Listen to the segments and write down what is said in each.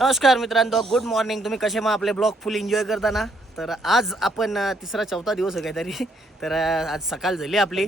नमस्कार मित्रांनो, good morning. तुम्ही कसे मग आपले ब्लॉग फुल एन्जॉय करता ना. तर आज आपण तिसरा चौथा दिवस आहे काहीतरी. तर आज सकाळ झाली आपली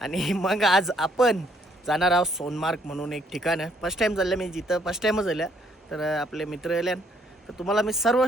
आणि मग आज आपण जाणार आहोत सोनमार्ग म्हणून एक ठिकाण आहे. फर्स्ट टाईम चाललं मी जिथं फर्स्ट टाईमच झाल्या. तर आपले मित्र आले तर तुम्हाला मी सर्व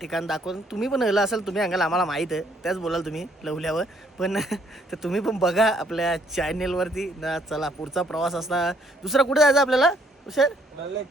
ठिकाण दाखवून तुम्ही पण आलं असाल, तुम्ही सांगाल आम्हाला माहीत आहे, त्याच बोलाल तुम्ही लवल्यावर पण तर तुम्ही पण बघा आपल्या चॅनेलवरती ना. चला पुढचा प्रवास असता दुसरा कुठे जायचं आपल्याला हुशार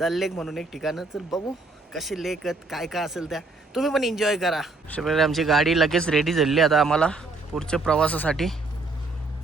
दल लेक म्हणून एक ठिकाण. तर बघू कसे लेक आहेत, काय काय असेल त्या तुम्ही पण एन्जॉय करा. अशाप्रकारे आमची गाडी लगेच रेडी झाली आता आम्हाला पुढच्या प्रवासासाठी.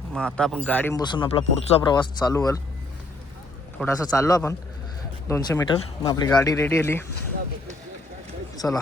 मग आता आपण गाडी बसून आपला पुढचा प्रवास चालू होईल. थोडासा चाललो आपण 200 मीटर. मग आपली गाडी रेडी आली. चला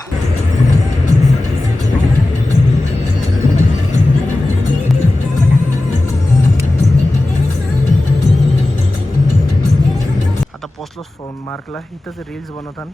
आता पोचलो सोनमार्गला. इथंच रील्स बनवतात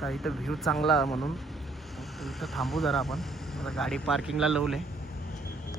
तर इथं व्ह्यू चांगला म्हणून इथं थांबू जरा आपण. आता गाडी पार्किंगला लावले.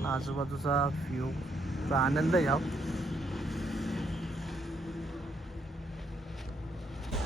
आजूबाजूचा व्ह्यूचा आनंद घ्याव.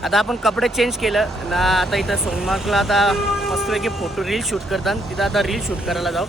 आता आपण कपडे चेंज केलं ना. आता इथं सोनमार्गला आता मस्तपैकी फोटो रील शूट करतात. तिथं आता रील शूट करायला जाऊ.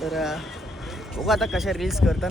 तर बघू आता कशा रील्स करतात.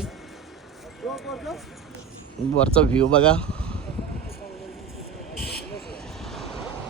वरचा व्ह्यू बघा.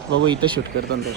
बघू इथं शूट करतात ते.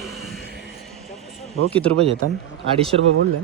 भाऊ किती रुपये घेतात? 250 रुपये बोलले.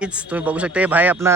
हीच तुम्ही बघू शकता. भाई अपना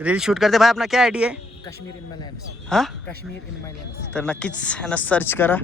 रील शूट करते. भाई अपना क्या आयडी आहे? काश्मीर इन मायलँड्स. हां, काश्मीर इन मायलँड्स. तर नक्कीच ह्यांना सर्च करा.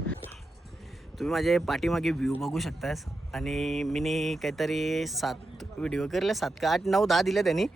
तुम्ही माझे पाठीमागे व्ह्यू बघू शकताय. आणि मीने काहीतरी 7 व्हिडिओ करले, 7 का 8 9 10 दिले त्यांनी.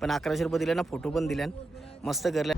पण 1100 रुपये दिले ना. फोटो पण दिल्या, मस्त करल्या.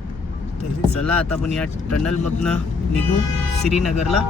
तर चला आता आपण या टनलमधनं निघू श्रीनगरला.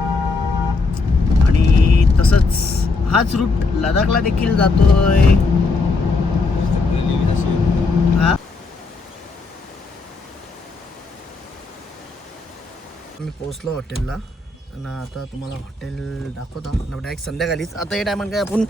आणि तसंच हाच रूट लडाखला देखील जातोय. हा, मी पोचलो हॉटेलला आणि आता तुम्हाला हॉटेल दाखवता ना. डायरेक्ट संध्याकाळीच. आता या टायमात काय आपण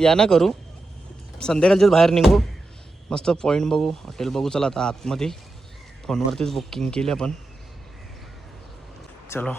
या ना करू, संध्याकाळच्याच बाहेर निघू. मस्त पॉईंट बघू, हॉटेल बघू. चला आता आतमध्ये फोनवरतीच बुकिंग केली आपण. चलो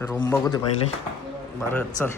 तर रूम बघू ते पहिले. बरं चल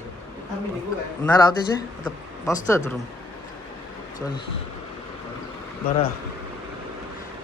ना राव त्याचे. आता मस्त आहेत रूम. चल बरं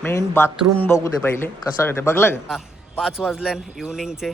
मेन बाथरूम बघू दे पहिले कसा आहे ते. बघला का? 5 वाजल्यान इव्हनिंगचे.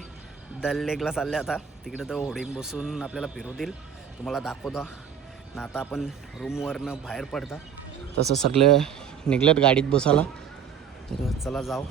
दल लेकला चालले आता. तिकडे तर होडीम बसून आपल्याला फिरवतील, तुम्हाला दाखवता ना. आता आपण रूमवरनं बाहेर पडता. तसं सगळे निघल्यात गाडीत बसायला. तर चला जाऊ.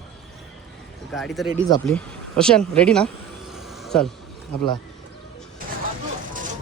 गाडी तर रेडीच आपली. रोशन रेडी ना? चल आपला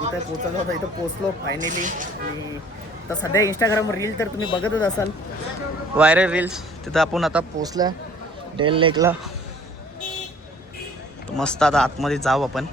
इथं पोचलो होता. इथं पोचलो फायनली. आणि आता सध्या इंस्टाग्राम रील तर तुम्ही बघतच असाल, व्हायरल रील्स. तिथं आपण आता पोचल्या डेल लेकला. मस्त आता आतमध्ये जाऊ आपण.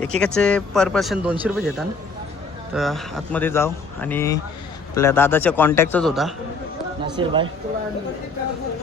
एकेकाचे पर पर्सन 200 रुपये घेतात. तर आतमध्ये जाऊ. आणि आपल्या दादाच्या कॉन्टॅक्टचाच होता नासिर भाई.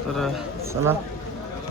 तर चला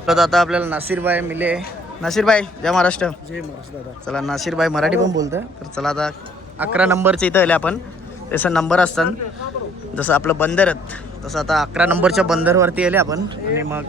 तर आता आपल्याला नासिर भाई मिले. नासिर भाई जय महाराष्ट्र. जय महाराष्ट्र दादा. चला नासिर भाई मराठी पण बोलतं. तर चला आता 11 नंबरच्या इथं आले आपण. तसं नंबर असतात जसं आपलं बंदर आहेत तसं आता 11 नंबरच्या बंदरवरती आले आपण. आणि मग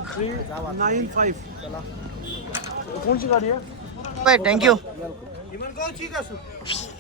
95. चला कोणची गाडी आहे? Bye thank you.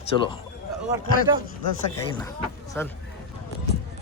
चलो जसं काही ना. चल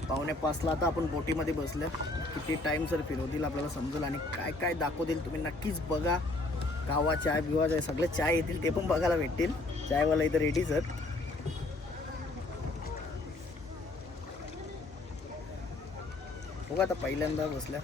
4:45ला आता आपण बोटीमध्ये बसल्या. किती टाईम सर फिरवतील आपल्याला समजेल आणि काय काय दाखवतील तुम्ही नक्कीच बघा. गावा चाय बिवा चाय सगळे चाय येतील ते पण बघायला भेटतील. चायवाला इथं रेडीच आहेत. बघा आता पहिल्यांदा बसल्या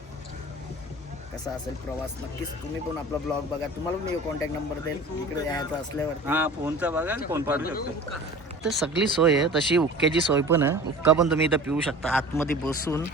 कसा असेल प्रवास. नक्कीच तुम्ही पण आपला ब्लॉग बघा. तुम्हाला पण मी कॉन्टॅक्ट नंबर देईल इकडे यायचं असल्यावर. हा फोनचा बघा, फोन पाठवू शकतो. तर सगळी सोय आहे तशी. हुक्क्याची सोय पण आहे. हुक्का पण तुम्ही इथं पिऊ शकता आतमध्ये बसून.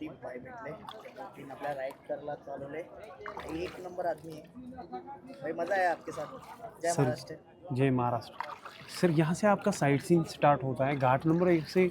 तीन पाय भेटले. तीन आपल्या राईड करायला चालवले. एक नंबर आदमी है भाई. मजा है आपके साथ. जय महाराष्ट्र. जय महाराष्ट्र सर। यहाँ से आपका साइट सीन स्टार्ट होता है घाट नंबर 1 से,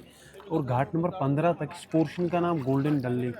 और घाट नंबर 15 तक इस पोर्शन का नाम गोल्डन डल लेक।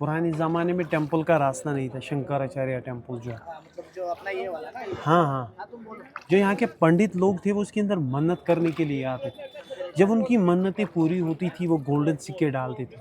पुराने ज़माने में टेम्पल का रास्ता नहीं था, शंकराचार्य टेम्पल जो है। मतलब जो अपना ये वाला ना, हाँ हाँ, हाँ तुम बोलो। जो यहाँ के पंडित लोग थे वो उसके अंदर मन्नत करने के लिए आते थे। जब उनकी मन्नतें पूरी होती थी वो गोल्डन सिक्के डालते थे।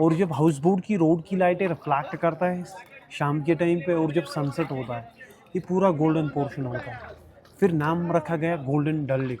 और जब हाउस बोट की रोड की लाइटें रिफ्लेक्ट करता है शाम के टाइम पे, और जब सनसेट होता है ये पूरा गोल्डन पोर्शन होता है। फिर नाम रखा गया गोल्डन डल लेक।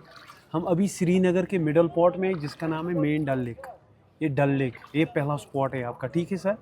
हम अभी श्रीनगर के मिडल पॉट में हैं, जिसका नाम है मेन डल लेक। ये डल लेक, ये पहला स्पॉट है आपका, ठीक है sir?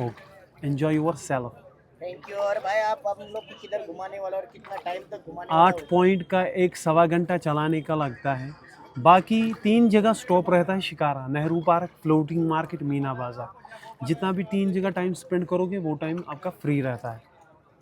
Okay, enjoy your self. Thank you. और भाई आप हम लोग को किधर घुमाने वाला और कितना टाइम तक घुमाने 8 पॉइंट का 1-1.25 घंटा चलाने का लगता है। बाकी 3 जगह स्टॉप रहता है shikara, Nehru park, floating market, Meena बाज़ार। जितना भी 3 जगह टाइम स्पेंड करोगे वो टाइम आपका फ्री रहता है।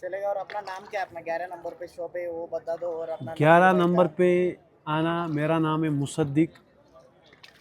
चलेगा। और अपना नाम क्या है? अपना 11 नंबर पे शॉप है वो बता दो। और अपना 11 नंबर पे आना। मेरा नाम है मुसद्दिक,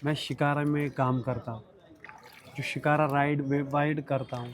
मैं शिकारा में काम करता हूँ, जो शिकारा वाइड करता हूँ।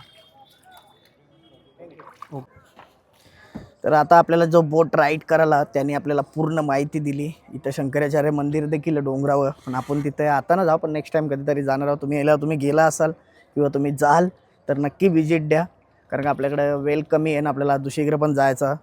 तर आता आपल्याला जो बोट राईड करायला त्याने आपल्याला पूर्ण माहिती दिली. इथं शंकराचार्य मंदिर देखील डोंगरावर, पण आपण तिथे आता ना जाऊ, पण नेक्स्ट टाइम कधीतरी जाणार आहोत. तुम्ही गेला असाल किंवा तुम्ही जाल तर नक्की विजिट द्या, कारण का आपल्याकडे वेळ कमी आहे ना, आपल्याला दुसरीकडे पण जायचं.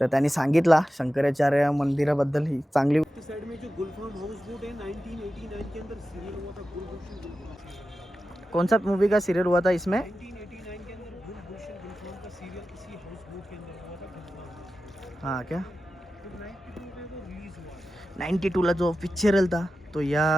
तर त्यांनी सांगितला शंकराचार्य मंदिराबद्दल ही चांगली. साइड में जो गुलफाम हाउस बोट है 1989 के अंदर सीरियल हुआ था, गुलभूषण गुलफाम। कौन सा मूवी का सीरियल हुआ था इसमें? 1989 के अंदर गुलभूषण गुलफाम का सीरियल किसी हाउस बोट के अंदर हुआ था, गुलफाम। हाँ क्या? तो 92 में वो रिलीज हुआ 92 ला जो पिक्चर था तो या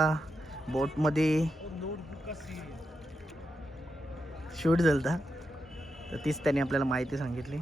बोटमध्ये और नोटबुक का सीरियल। शूट झालता. तर तीच त्यांनी आपल्याला माहिती सांगितली.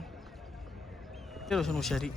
रोशन हुशारी.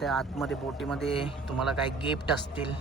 त्या आतमध्ये बोटीमध्ये तुम्हाला काय गिफ्ट असतील,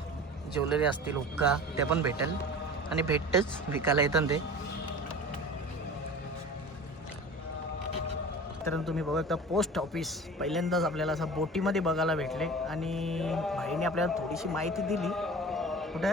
ज्वेलरी असतील, हुक्का ते पण भेटेल आणि भेटतच विकायला येतं ते. तर तुम्ही बघू शकता पोस्ट ऑफिस पहिल्यांदाच आपल्याला असं बोटीमध्ये बघायला भेटले. आणि भाईने आपल्याला थोडीशी माहिती दिली. कुठे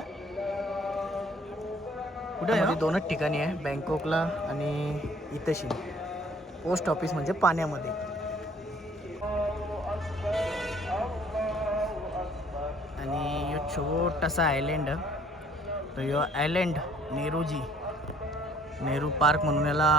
कुठे दोनच ठिकाणी आहे, बँकॉकला आणि इथंशी. पोस्ट ऑफिस म्हणजे पाण्यामध्ये. आणि यो छोटासा आयलँड, तर यो आयलँड नेहरू पार्क म्हणून याला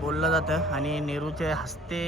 बोललं जातं. आणि नेहरूच्या हस्ते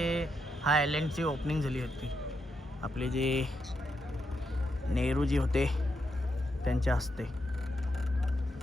हा आयलँडची ओपनिंग झाली होती. आपले जे नेहरूजी होते त्यांच्या हस्ते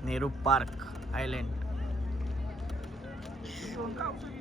नेहरू पार्क आयलँड.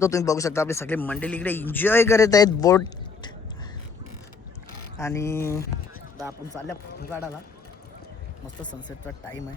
तो तुम्ही बघू शकता आपले सगळे मंडळी इकडे एन्जॉय करत आहेत बोट. आणि आता आपण चालल्या फोटो काढायला. मस्त सनसेटचा टाईम आहे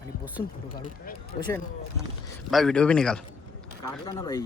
आणि बसून फोटो काढू. रोशन बाय, व्हिडिओ बी निघाल काढला ना भाई.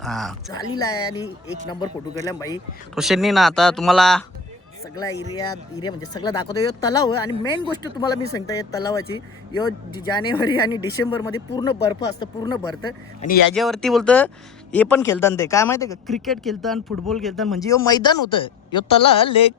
हां चालेल आहे. आणि एक नंबर फोटो काढला भाई रोशननी ना. आता तुम्हाला सगळा एरिया म्हणजे सगळं दाखवतो. यो तलाव आहे. आणि मेन गोष्ट तुम्हाला मी सांगता येत तलावाची, यो जानेवारी आणि डिसेंबरमध्ये पूर्ण बर्फ असतं, पूर्ण भरतं. आणि याच्यावरती बोलतं हे पण खेळतात, ते काय माहिती आहे का, क्रिकेट खेळतात, फुटबॉल खेळतात. म्हणजे यो मैदान होतं, यो तलाव लेक.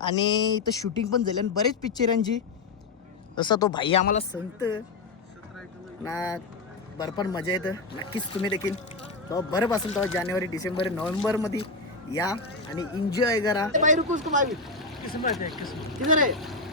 आणि इथं शूटिंग पण झाली आणि बरेच पिक्चरांची. तसं तो भाई आम्हाला सांगतं ना, बर्फात मजा येतं. नक्कीच तुम्ही देखील तेव्हा बर्फ असेल तेव्हा जानेवारी, डिसेंबर, नोव्हेंबरमध्ये या आणि एन्जॉय करा. भाई रुको उसको भाई. किस्मत है, किस्मत। किधर है?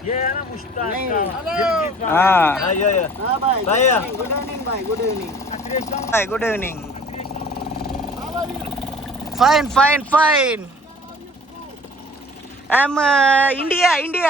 ये है ना मुश्ताक नहीं. का। हाँ हाँ भाई. गुड इवनिंग भाई. गुड इवनिंग भाई. Good evening. Fine fine fine. I am India.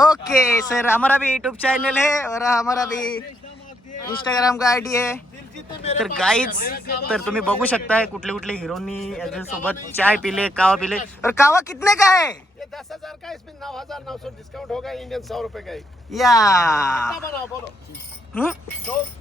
Okay sir, हमारा भी यूट्यूब चैनल है और हमारा भी इंस्टाग्राम का आयडी है. तर गाईज, तर तुम्ही बघू शकताय कुठले कुठले हिरोनी याच्यासोबत चाय पिले, कावा पिले. और कावा कितने का है? ये 10,000 का, इसमें 9,900 डिस्काउंट होगा. इंडियन 100 रुपए का. या कितना बनाओ बोलो.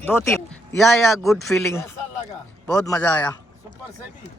2-3 या गुड फीलिंग. कैसा लगा? बहुत मजा आया.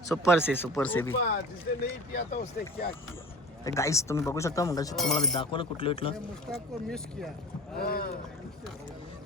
सुपर से भी. सुपर से भी. जिसने नहीं किया था उसने क्या किया. तर गाईज तुम्ही बघू शकता, मग तुम्हाला मी दाखवलं कुठलं कुठलं. मुश्ताक को मिस किया.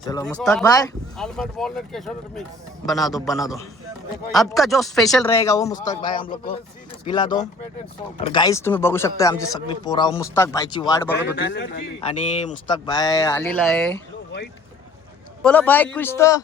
चलो मुस्ताक भाई आलमंड वॉलनट कैशनट मिक्स बना दो. अब का जो स्पेशल रहेगा वो मुस्ताक भाई हम लोग को पिला दो. तर गाईज तुम्ही बघू शकता आमची सगळी पोरा मुस्ताक भाईची वाट बघत होती. आणि मुस्ताक भाई आलेला आहे. बोलो भाई कुछ तो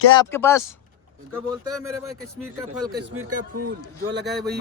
क्या आपके पास? उसका बोलता है मेरे भाई कश्मीर का फल कश्मीर का फूल जो लगाए वही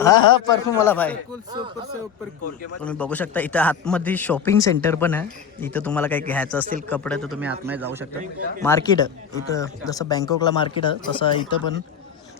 हा हा परफ्यूम वाला भाई. बिल्कुल से ऊपर तुम्ही बघू शकता इथं आतमध्ये शॉपिंग सेंटर पण आहे. इथं तुम्हाला काही घ्यायचं असतील कपडे तर तुम्ही आतमध्ये जाऊ शकता. मार्केट इथं जसं बँकॉकला मार्केट आहे तसं इथं पण.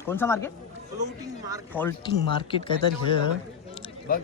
कोणचं मार्केट? फ्लोटिंग मार्केट काहीतरी हे बघ.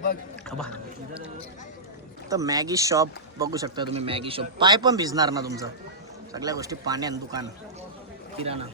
तर मॅगी शॉप बघू शकता तुम्ही. मॅगी शॉप पाय पण भिजणार ना तुमचं. सगळ्या गोष्टी पाण्यान दुकान किराणा.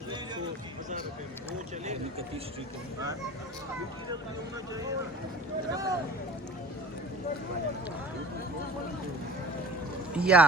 या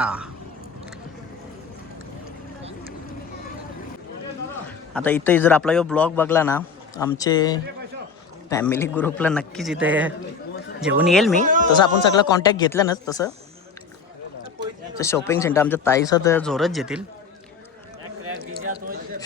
आता इथे जर आपला यो ब्लॉग बघला ना आमचे फॅमिली ग्रुपला नक्कीच इथे जेवण येईल मी. तसं आपण सगळं कॉन्टॅक्ट घेतलं ना तसं शॉपिंग सेंटर आमच्या ताईचं तर जोरच येतील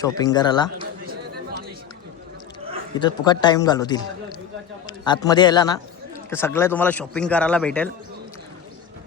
शॉपिंग करायला. इथं फुकट टाईम घालवतील. आतमध्ये यायला ना तर सगळं तुम्हाला शॉपिंग करायला भेटेल.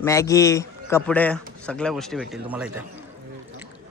मॅगी कपडे सगळ्या गोष्टी भेटतील तुम्हाला इथे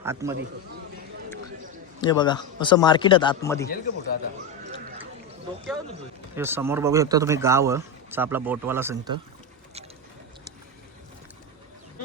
आतमध्ये. हे बघा असं मार्केट आहे आतमध्ये. हे समोर बघू शकता तुम्ही गाव आपला बोटवाला सांगतं.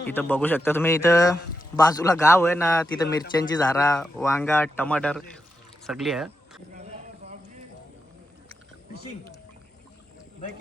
इथं बघू शकता तुम्ही. इथं बाजूला गाव आहे ना तिथं मिरच्यांची झाडा वांगा टमाटर सगळी आहे.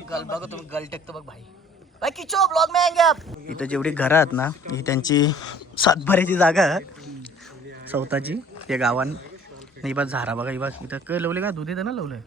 गल बघ तुम्ही गल टेकतो बघ भाई. भाई किचो ब्लॉग में आएंगे आप. इथं जेवढी घरं आहेत ना ही त्यांची सातबाऱ्याची जागा आहे स्वतःची. या गावान नाही बा झारा बघा. ही बघ इथं क लवले का दूध येतं ना लवलं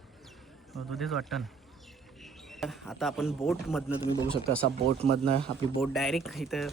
दूधच वाटतं ना. आता आपण बोटमधनं तुम्ही बघू शकता असा बोटमधनं आपली बोट डायरेक्ट इथं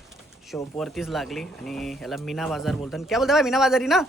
शॉपवरतीच लागली. आणि ह्याला मीना बाजार बोलतात. क्या बोलता मीना बाजारी ना.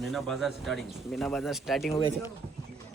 मीना बाजार स्टार्टिंग. मीना बाजार स्टार्टिंग हो गया.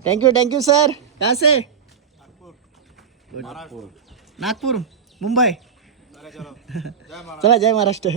Thank you sir. कहाँ से? नागपूर मुंबई. चला जय महाराष्ट्र.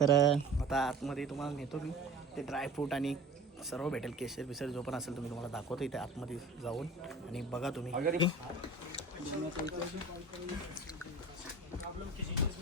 तर आता आतमध्ये तुम्हाला नेतो मी. ते ड्रायफ्रूट आणि सर्व भेटेल. केशर बिसर जो पण असेल तुम्ही तुम्हाला दाखवतो इथे आतमध्ये जाऊन. आणि बघा तुम्ही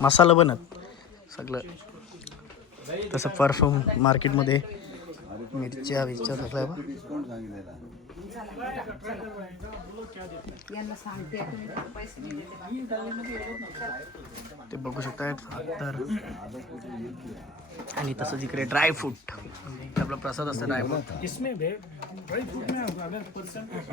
मसाला बनत सगळं तसं परफ्यूम मार्केटमध्ये मिरच्या विरच्या सगळं. ते बघू शकता. तर आणि तसंच इकडे ड्रायफ्रूट आपला प्रसाद असतं ड्रायफ्रूट.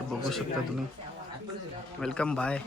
बघू शकता तुम्ही. Welcome bye.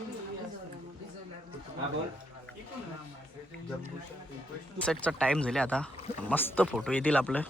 सेटचा टाइम झाले आता. मस्त फोटो येतील आपलं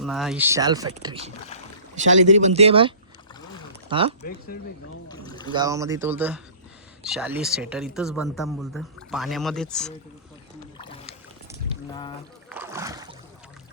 ना. ही शाल फॅक्टरी. शाल इतरी बनते भाई. हा गावामध्ये तो बोलतं शाली स्वेटर इथंच बनतात बोलतं पाण्यामध्येच ना.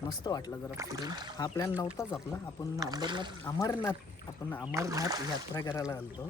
मस्त वाटलं जरा फिरून. हा प्लॅन नव्हताच आपला. आपण अमरनाथ यात्रा करायला घालतो.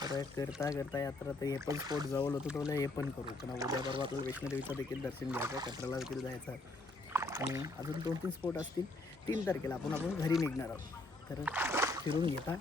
तर करता करता यात्रा तर हे पण स्पॉट जवळ होतं तर हे पण करू. पण उद्या परवा आपल्याला वैष्णोदेवीचं देखील दर्शन घ्यायचं. कटराला देखील जायचं. आणि अजून 2-3 स्पॉट असतील. 3 तारखेला आपण घरी निघणार आहोत. तर फिरून घेता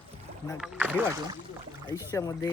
ना भारी वाटलं. आयुष्यामध्ये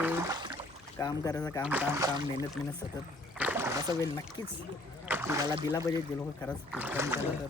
काम करायचं काम काम काम मेहनत सतत. थोडासा वेळ नक्कीच फिरायला दिला पाहिजे. जे लोक खरंच फिरता त्याला तर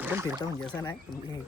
एकदम फिरता म्हणजे असं नाही तुम्ही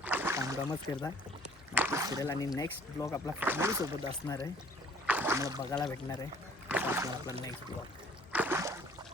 कामच करता नक्कीच फिरेल. आणि नेक्स्ट ब्लॉग आपला फॅमिलीसोबत असणार आहे. आम्हाला बघायला भेटणार आहे असणार आपला नेक्स्ट ब्लॉग.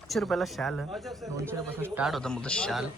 200 रुपयाला शाल 200 रुपयापासून स्टार्ट होता मग शाल.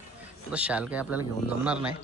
तर शाल काही आपल्याला घेऊन जमणार नाही.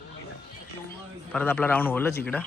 परत आपला राऊंड होलच इकडं.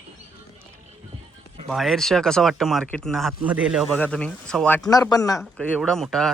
बाहेरच्या कसं वाटतं मार्केट ना आतमध्ये गेल्यावर बघा तुम्ही असं वाटणार पण ना एवढा मोठा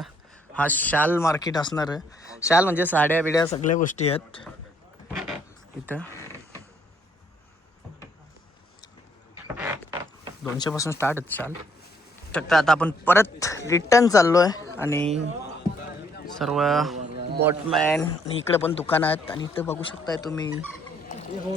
हा शाल मार्केट असणार आहे. शाल म्हणजे साड्या बिड्या सगळ्या गोष्टी आहेत इथं. 200 पासून स्टार्ट आहेत शाल. शकता आता आपण परत रिटर्न चाललो आहे. आणि सर्व बॉटमॅन आणि इकडे पण दुकानं आहेत. आणि इथं बघू शकताय तुम्ही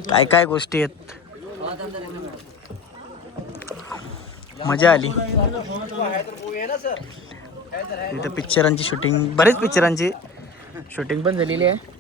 काय काय गोष्टी आहेत. मजा आली. इथं पिक्चरांची शूटिंग बरेच पिक्चरांची शूटिंग पण झालेली आहे.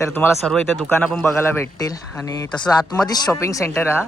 तर तुम्हाला सर्व इथे दुकानं पण बघायला भेटतील. आणि तसं आतमध्येच शॉपिंग सेंटर हा.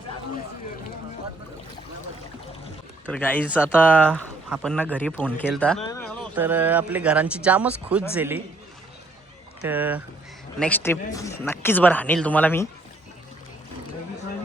तर गाईज आता आपण ना घरी फोन केलता तर आपली घरांची जामच खुश झाली. तर नेक्स्ट ट्रिप नक्कीच बरं आणील तुम्हाला मी.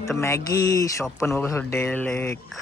तर मॅगी शॉप पण बघू डेल एक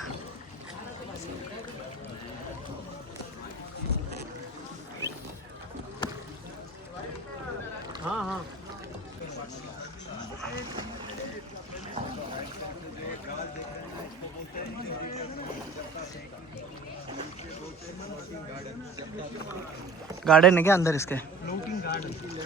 गार्डन है क्या अंदर इसके?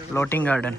Floating garden.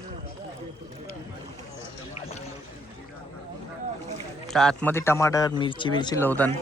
तर आतमध्ये टमाटर मिरची बिरची लवतान.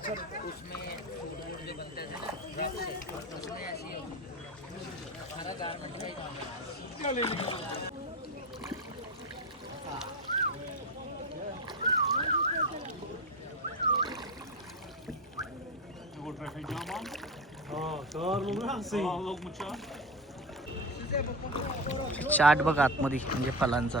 चाट बघ आतमध्ये म्हणजे फलांचा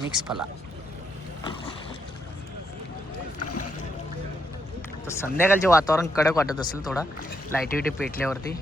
मिक्स फला. तर संध्याकाळचे वातावरण कडक वाटत असेल थोडा लाईटी विटी पेटल्यावरती.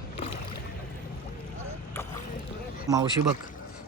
मावशी बघ,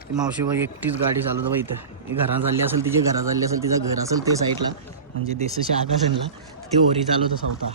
ती मावशी बघ एकटीच गाडी चालवतं बघ इथं. ती घरा चालली असेल, तिची घरा चालली असेल, तिचं घर असेल ते साईडला म्हणजे देशाच्या आकाशाला ती ओरी चालवतो स्वतः.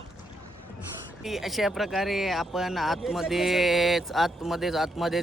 अशा प्रकारे आपण आतमध्येच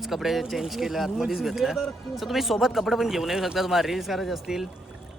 कपडे चेंज केले, आतमध्येच घेतलं. तर तुम्ही सोबत कपडे पण घेऊन येऊ शकता. तुम्हाला रील्स करायचे असतील,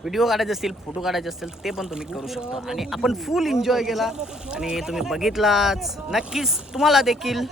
व्हिडिओ काढायचे असतील, फोटो काढायचे असतील ते पण तुम्ही करू शकता. आणि आपण फुल एन्जॉय केला आणि तुम्ही बघितलाच. नक्कीच तुम्हाला देखील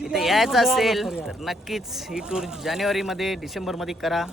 इथे यायचं असेल तर नक्कीच ही टूर जानेवारीमध्ये डिसेंबरमध्ये करा.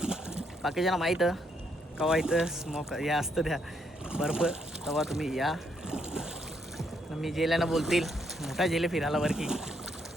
बाकीच्यांना माहीत कवा इथं स्मोक या असतं त्या बर्फ तेव्हा तुम्ही या. मी जेलानं बोलतील मोठा जेले फिरायला बरं की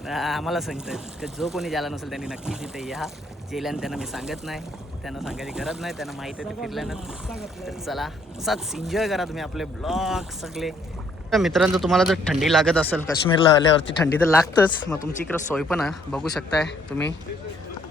आम्हाला सांगतात की जो कोणी ज्याला नसेल त्यांनी नक्की तिथे या. जेल्यानं त्यांना मी सांगत नाही, त्यांना सांगायची गरज नाही, त्यांना माहीत आहे ते फिरल्यानं. तर चला तसाच एन्जॉय करा तुम्ही आपले ब्लॉग सगळे. मित्रांनो तुम्हाला जर थंडी लागत असेल काश्मीरला आल्यावरती थंडी तर लागतंच. मग तुमची इकडं सोय पण आहे बघू शकताय तुम्ही.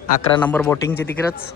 11 नंबर बोटिंगची तिकडंच,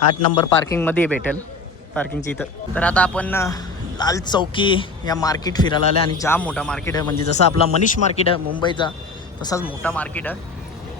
8 नंबर पार्किंगमध्ये भेटेल पार्किंगची इथं. तर आता आपण लाल चौकी या मार्केट फिरायला आले आणि जाम मोठा मार्केट आहे. म्हणजे जसं आपला मनीष मार्केट आहे मुंबईचा तसाच मोठा मार्केट आहे.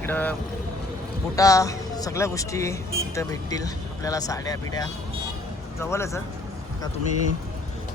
इकडं मोठा सगळ्या गोष्टी इथं भेटतील आपल्याला. साड्या बिड्या जवळच का तुम्ही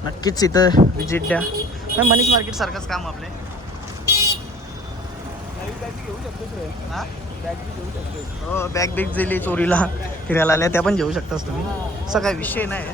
नक्कीच इथं विजिट द्या. मनीष मार्केट सारखंच काम आपले. हो बॅग बिग दिली चोरीला फिरायला आल्या त्या पण घेऊ शकतास तुम्ही, असा काही विषय नाही.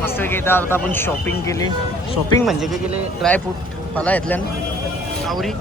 मस्त इथं आता आपण शॉपिंग केली. शॉपिंग म्हणजे काय केले, ड्रायफ्रूट फला घेतल्या आवरी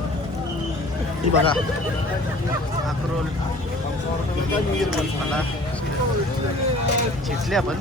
ही बघा अक्रोल फला घेतले आपण.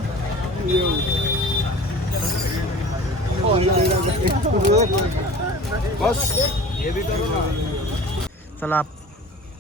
चला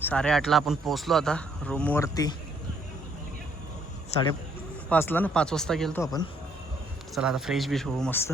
8:30ला आपण पोचलो आता रूमवरती. 5:30ला ना 5 वाजता गेलो आपण. चला आता फ्रेश बिश होऊ मस्त.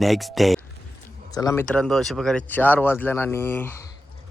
Next day. चला मित्रांनो अशा प्रकारे 4 वाजल्यानं आणि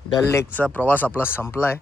डल लेकचा प्रवास आपला संपला आहे.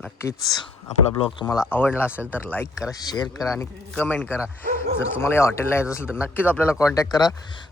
नक्कीच आपला ब्लॉग तुम्हाला आवडला असेल तर लाईक करा, शेअर करा आणि कमेंट करा. जर तुम्हाला या हॉटेलला यायचं असेल तर नक्कीच आपल्याला कॉन्टॅक्ट करा.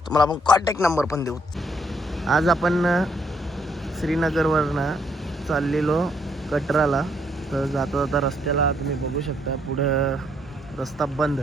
तुम्हाला आपण कॉन्टॅक्ट नंबर पण देऊ. आज आपण श्रीनगरवरनं चाललेलो कटराला. तर जाता जाता रस्त्याला तुम्ही बघू शकता पुढं रस्ता बंद.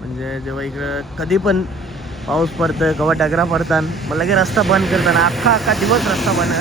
म्हणजे जेव्हा इकडं कधी पण पाऊस पडतं केव्हा डगरा पडतात मग लगे रस्ता बंद करताना अख्खा दिवस रस्ता बंद.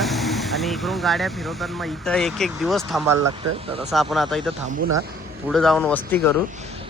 आणि इकडून गाड्या फिरवतात मग इथं एक दिवस थांबायला लागतं. तर तसं आपण आता इथं थांबू ना, पुढे जाऊन वस्ती करू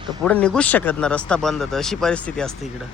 तर पुढे निघूच शकत ना, रस्ता बंद होतं अशी परिस्थिती असते इकडं.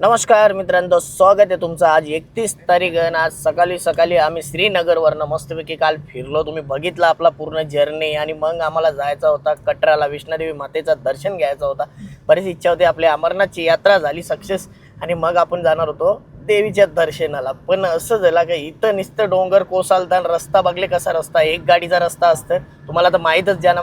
नमस्कार मित्रांनो, स्वागत आहे तुमचं. आज 31 तारीख आहे. आज सकाळी आम्ही श्रीनगरवरनं मस्तपैकी काल फिरलो. तुम्ही बघितला आपला पूर्ण जर्नी. आणि मग आम्हाला जायचा होता कटराला, वैष्णोदेवी मातेचं दर्शन घ्यायचं होता. बरीच इच्छा होती. आपली अमरनाथची यात्रा झाली सक्सेस आणि मग आपण जाणार होतो देवीच्या दर्शनाला. पण असं झालं की इथं नुसतं डोंगर कोसळताना रस्ता बघले कसा रस्ता, एक गाडीचा रस्ता असतं तुम्हाला तर माहीतच, ज्यांना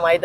माहीत.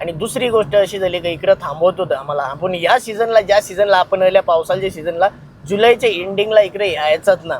आणि दुसरी गोष्ट अशी झाली की इकडं थांबवत होतं आम्हाला. आपण या सीझनला, ज्या सीझनला आपण आल्या पावसाच्या सीझनला, जुलैच्या एंडिंगला इकडे यायचंच ना.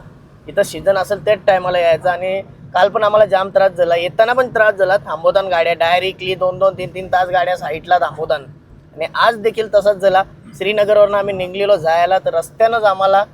इथं सीझन असेल त्याच टायमाला यायचं. आणि काल पण आम्हाला जाम त्रास झाला, येताना पण त्रास झाला. थांबवताना गाड्या डायरेक्टली 2-2, 3-3 तास गाड्या साईडला थांबवताना. आणि आज देखील तसाच झाला. श्रीनगरवरून आम्ही निघलेलो जायला, तर रस्त्यानंच आम्हाला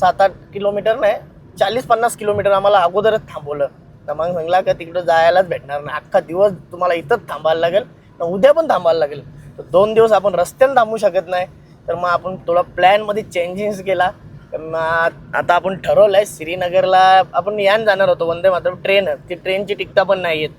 7-8 किलोमीटर नाही 40-50 किलोमीटर आम्हाला अगोदरच थांबवलं. तर मग सांगला का तिकडं जायलाच भेटणार नाही, अख्खा दिवस तुम्हाला इथंच थांबायला लागेल, उद्या पण थांबायला लागेल. तर 2 दिवस आपण रस्त्यानं थांबू शकत नाही. तर मग आपण थोडा प्लॅनमध्ये चेंजेस केला. आता आपण ठरवलं आहे श्रीनगरला आपण यान जाणार होतो वंदे मातरम ट्रेन, ती ट्रेनची तिकिटा पण नाही आहेत.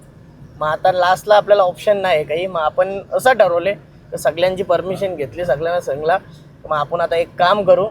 मग आता लास्टला आपल्याला ऑप्शन नाही काही, मग आपण असं ठरवले तर सगळ्यांची परमिशन घेतली, सगळ्यांना सांगला. मग आपण आता एक काम करू,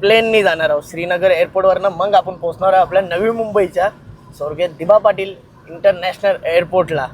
प्लेननी जाणार आहोत श्रीनगर एअरपोर्टवरनं. मग आपण पोहोचणार आहोत आपल्या नवी मुंबईच्या स्वर्गीय दिबा पाटील इंटरनॅशनल एअरपोर्टला.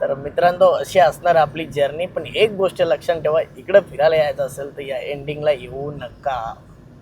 तर मित्रांनो अशी असणार आपली जर्नी. पण एक गोष्ट लक्षात ठेवा, इकडं फिरायला यायचं असेल तर या एंडिंगला येऊ नका,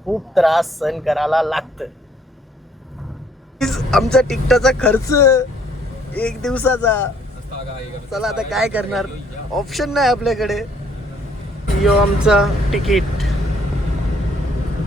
खूप त्रास सहन करायला लागतं. आमचा तिकटाचा खर्च 1 दिवसाचा. चला आता काय करणार, ऑप्शन नाही आपल्याकडे. यो आमचा तिकीट,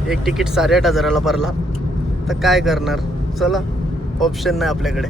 एक तिकीट 8,500ला भरला. तर काय करणार, चला ऑप्शन नाही आपल्याकडे.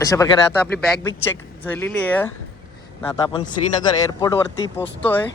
अशा प्रकारे आता आपली बॅग बिग चेक झालेली आहे. आता आपण श्रीनगर एअरपोर्टवरती पोचतोय.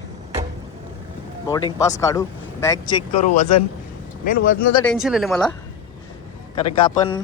बोर्डिंग पास काढू, बॅग चेक करू, वजन, मेन वजनाचं टेन्शन आलं मला, कारण का आपण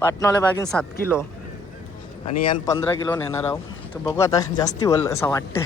पाटणावाल्या बॅगीन 7 किलो आणि यान 15 किलो नेणार आहोत. तर बघू आता, जास्ती होईल असं वाटतं.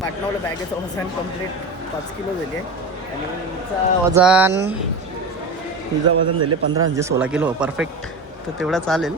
पाटणावलं बॅगेचं वजन कम्प्लीट 5 किलो झाली आहे आणि हिचं वजन झाले 15 म्हणजे 16 किलो परफेक्ट. तर तेवढा चालेल.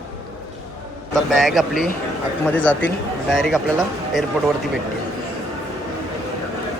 तर बॅग आपली आतमध्ये जातील, डायरेक्ट आपल्याला एअरपोर्टवरती भेटतील.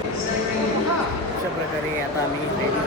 अशा प्रकारे आता आम्ही रेडी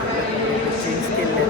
चेंज केले.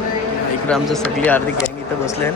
इकडं आमचं सगळी अर्धी गँग इथं बसले.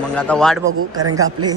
मग आता वाट बघू, कारण का आपली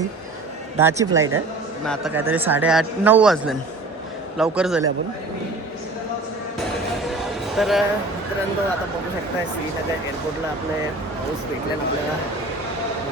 10ची फ्लाईट आहे ना. आता काहीतरी 8:30-9 वाजले, लवकर झाले आपण. तर मित्रांनो आता बघू शकता श्रीनगर एअरपोर्टला आपले हाऊस भेटले ना आपल्याला.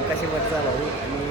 कशीवरचा भाऊ आणि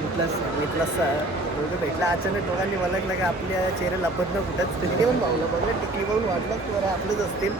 मितलासचा दोघं भेटला. अचानक दोघांनी ओळखलं की आपल्या चेहऱ्याला लपतनं कुठंच तिकडे पण भाऊला बघलं, टिकली बघून वाटलं की बरं आपलंच असतील.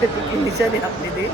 टिकली निशाणी आपली ती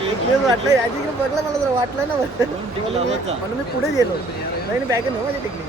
टिकलीच वाटलं. याची बघलं मला जर वाटलं ना म्हणून मी पुढे गेलो. नाही बॅग नव्ह माझी टिकली.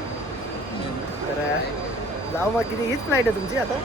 तर जाऊ मग, किती हीच फ्लाईट आहे तुमची आता?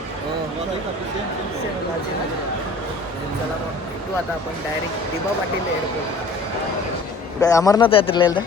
चला मग भेटू आता आपण डायरेक्ट दिबा पाटील एअरपोर्ट. अमरनाथ यात्रेला येईल.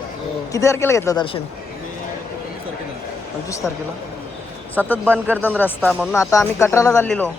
किती तारखेला घेतलं दर्शन? 25 तारखेला. सतत बंद करतात रस्ता, म्हणून आता आम्ही कटराला चाललेलो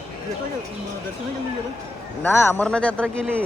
ना. अमरनाथ यात्रा केली,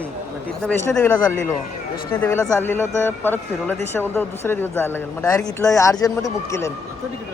तिथनं वैष्णोदेवीला चाललेलो. तर परत फिरवलं, दिशा बोलतो दुसरे दिवस जायला लागेल. मग डायरेक्ट इथलं अर्जंटमध्ये बुक केलं.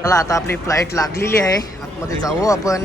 चला आता आपली फ्लाईट लागलेली आहे, आतमध्ये जाऊ आपण.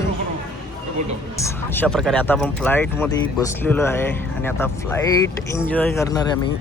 अशा प्रकारे आता आपण फ्लाईटमध्ये बसलेलो आहे आणि आता फ्लाईट एन्जॉय करणार आहे आम्ही.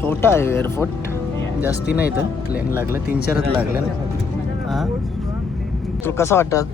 छोटा आहे एअरपोर्ट, जास्ती नाही. तर प्लेन लागलं 3-4च लागलं. हां, तुला कसं वाटतं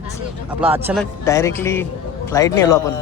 आपला अचानक डायरेक्टली फ्लाईट नेलो आपण?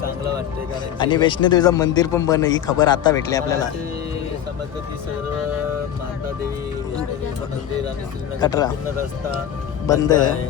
चांगलं वाटते, कारण आणि वैष्णोदेवीचं मंदिर पण बंद, ही खबर आता भेटली आपल्याला. समजतं की सर्व माता देवी वैष्णोदेवीचं मंदिर आणि श्रीनगर कटरा पूर्ण रस्ता बंद आहे. आहे.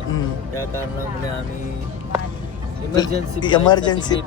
त्या कारणामुळे आम्ही इमर्जन्सी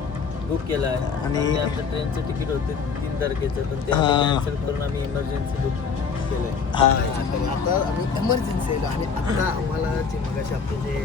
बुक केलं आहे. आणि आमचं ट्रेनचं तिकीट होते 3 तारखेचं, पण ते कॅन्सल करून आम्ही इमर्जन्सी बुक केलं आहे. हां, आता आम्ही इमर्जन्सी आलो. आणि आता आम्हाला जे मगाशी आपले जे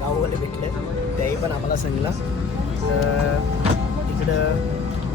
गाववाले भेटले त्याही पण आम्हाला सांगला तर तिकडं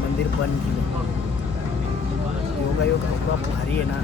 मंदिर बंद केलं. योगायोग इतका भारी आहे ना,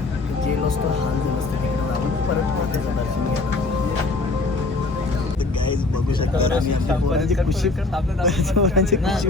गेलो असतो हाल झालं असतं तिकडं. आपण परत त्याचं दर्शन घ्यायला. गाईज बघू शकता आम्ही आपल्या पोरांची खुशी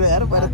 यार. परत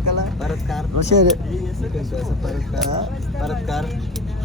कार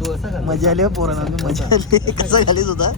तू असं मजा आली पोरांना, मजा आली. कसं घालीच होता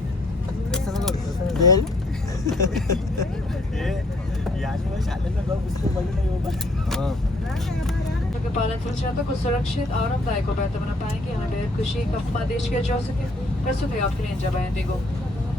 पालन सुरक्षा को सुरक्षित आरामदायक और बेहतर बना पाएंगे। हमें बेहद खुशी का देश किया जा सके। प्रस्तुत है आपके लिए India band.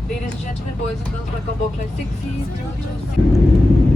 Ladies and gentlemen, boys and girls, welcome aboard flight 6C006.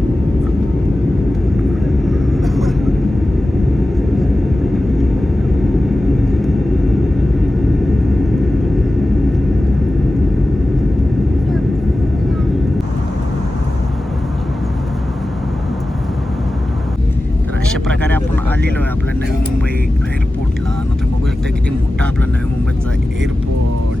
प्रकारे आपण आलेलो आहे आपल्या नवी मुंबई एअरपोर्टला. ना तुम्ही बघू शकता किती मोठा आपला नवी मुंबईचा एअरपोर्ट,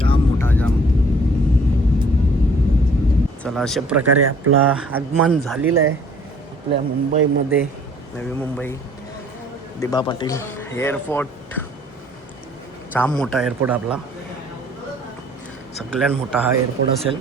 जाम मोठा जाम. चला अशा प्रकारे आपला आगमन झालेलं आहे आपल्या मुंबईमध्ये, नवी मुंबई दिबा पाटील एअरपोर्ट. जाम मोठा एअरपोर्ट आपला, सगळ्यात मोठा हा एअरपोर्ट असेल.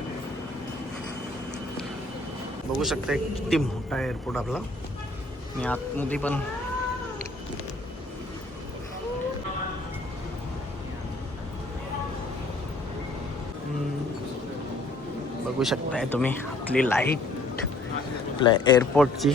बघू शकता किती मोठा एअरपोर्ट आपला. आणि आतमध्ये पण बघू शकताय तुम्ही आपली लाईट आपल्या एअरपोर्टची.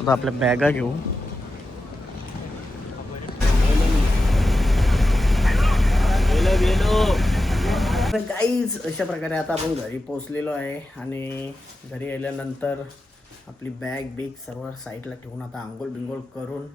आता आपल्या बॅगा घेऊ. गाईज अशा प्रकारे आता आपण घरी पोचलेलो आहे. आणि घरी आल्यानंतर आपली बॅग बिग सर्व साईडला ठेवून आता आंघोळ बिंघोळ करून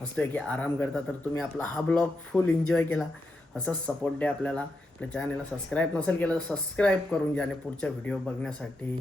मस्त की आराम करता. तर तुम्ही आपला हा ब्लॉग फुल एन्जॉय केला, असंच सपोर्ट द्या आपल्याला. आपल्या चॅनलला सबस्क्राईब नसेल केलं तर सबस्क्राईब करून घ्या आणि पुढच्या व्हिडिओ बघण्यासाठी